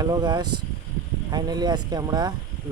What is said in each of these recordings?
Hello guys, finally আজকে আমরা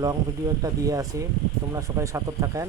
long video একটা দিয়ে আসি। তোমরা সবাই সাথে থাকেন।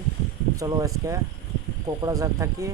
চলো আজকে কোকড়াঝাড় থাকি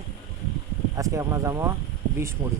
আজকে আমরা যাবো বিশমুড়ি।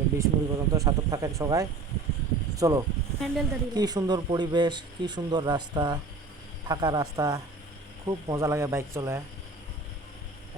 এই বিশমুড়ি পর্যন্ত সাথে থাকেন সবাই। চলো। কি সুন্দর পরিবেশ, কি সুন্দর রাস্তা, ফাঁকা রাস্তা, খুব মজা লাগে বাইক চলে।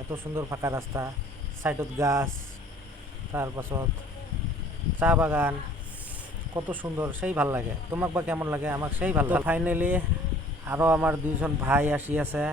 এত সুন্দর ফাঁকা রাস্তা, সাইডত গাছ, তারপাছত চা বাগান, কত সুন্দর, সেই ভাল লাগে। তোমাক বা কেমন লাগে? আমাক সেই ভাল লাগে। ফাইনালি আরও আমার দুইজন ভাই আসি আছে।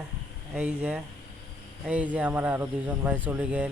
এই যে আমার আরও দুইজন ভাই চলে গেল,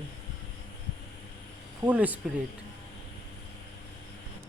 ফুল স্পিরিট।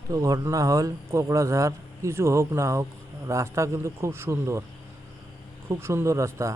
তো ঘটনা হল কোকড়াঝাড়, কিছু হোক না হোক রাস্তা কিন্তু খুব সুন্দর, খুব সুন্দর রাস্তা।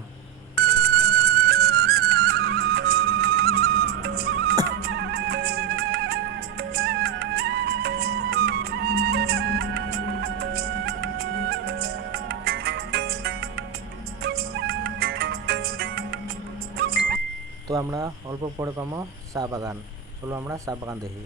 তো আমরা অল্প পরে পাবো চা বাগান। চলো আমরা চা বাগান দেখি।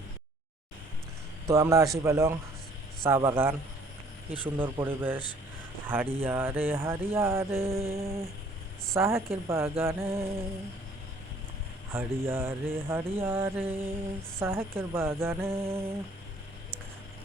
তো আমরা আসি পেলাম চা বাগান। কি সুন্দর পরিবেশ, হারিয়া রে হারিয়া রে সাহেকের বাগানে, হারিয়া রে সাহেকের বাগানে,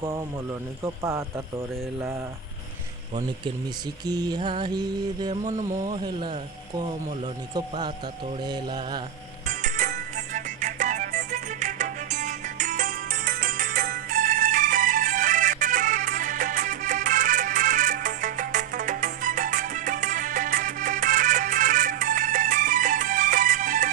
কমলনিক পাতা তরেলা, অনেকের মিশিকি হাহি রে মন মহেলা, কমলনিক পাতা তোড়েলা।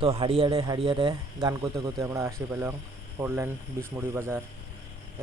তো হারিয়ারে হারিয়ারে গান করতে করতে আমরা আসি পেলাম পড়লেন বিশমুড়ি বাজার।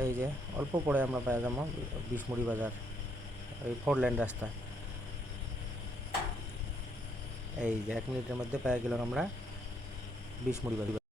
এই যে অল্প পরে আমরা পেয়ে যাবো বিশমুড়ি বাজার, এই 4 লেন রাস্তা। এই যে 1 মিনিটের মধ্যে পেয়ে গেলাম আমরা বিশমুড়ি বাজার।